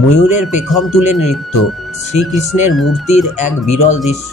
ময়ূরের পেখম তুলে নৃত্য শ্রীকৃষ্ণের মূর্তির এক বিরল দৃশ্য।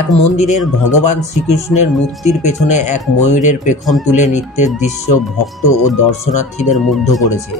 এক মন্দিরের ভগবান শ্রীকৃষ্ণের মূর্তির পেছনে এক ময়ূরের পেখম তুলে নৃত্যের দৃশ্য ভক্ত ও দর্শনার্থীদের মুগ্ধ করেছে।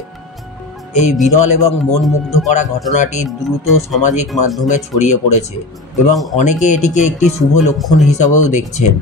এই বিরল এবং মন মুগ্ধ করা ঘটনাটি দ্রুত সামাজিক মাধ্যমে ছড়িয়ে পড়েছে এবং অনেকে এটিকে একটি শুভ লক্ষণ হিসাবেও দেখছেন।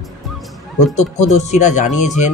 প্রত্যক্ষদর্শীরা জানিয়েছেন,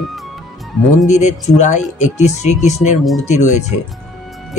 মন্দিরের চূড়ায় একটি শ্রীকৃষ্ণের মূর্তি রয়েছে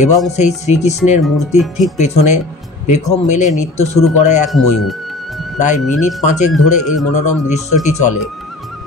এবং সেই শ্রীকৃষ্ণের মূর্তির ঠিক পেছনে পেখম মেলে নৃত্য শুরু করে এক ময়ূর। প্রায় মিনিট 5 ধরে এই মনোরম দৃশ্যটি চলে।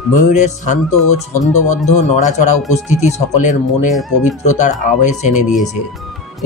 ময়ূরের শান্ত ও ছন্দবদ্ধ নড়াচড়া উপস্থিতি সকলের মনের পবিত্রতার আবেশ এনে দিয়েছে।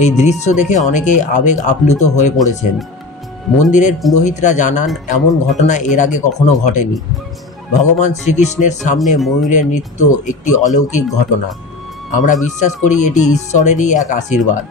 এই দৃশ্য দেখে অনেকেই আবেগ আপ্লুত হয়ে পড়েছেন। মন্দিরের পুরোহিতরা জানান, এমন ঘটনা এর আগে কখনো ঘটেনি। ভগবান শ্রীকৃষ্ণের সামনে ময়ূরের নৃত্য একটি অলৌকিক ঘটনা। আমরা বিশ্বাস করি এটি ঈশ্বরেরই এক আশীর্বাদ।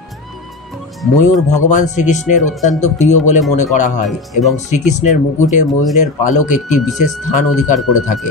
ময়ূর ভগবান শ্রীকৃষ্ণের অত্যন্ত প্রিয় বলে মনে করা হয় এবং শ্রীকৃষ্ণের মুকুটে ময়ূরের পালক একটি বিশেষ স্থান অধিকার করে থাকে।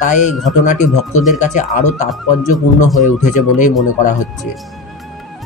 তাই এই ঘটনাটি ভক্তদের কাছে আরও তাৎপর্যপূর্ণ হয়ে উঠেছে বলেই মনে করা হচ্ছে।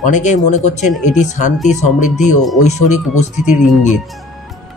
অনেকেই মনে করছেন এটি শান্তি, সমৃদ্ধি ও ঐশ্বরিক উপস্থিতির ইঙ্গিত।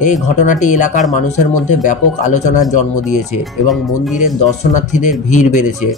এই ঘটনাটি এলাকার মানুষের মধ্যে ব্যাপক আলোচনার জন্ম দিয়েছে এবং মন্দিরের দর্শনার্থীদের ভিড় বেড়েছে।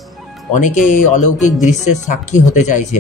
অনেকেই এই অলৌকিক দৃশ্যের সাক্ষী হতে চাইছে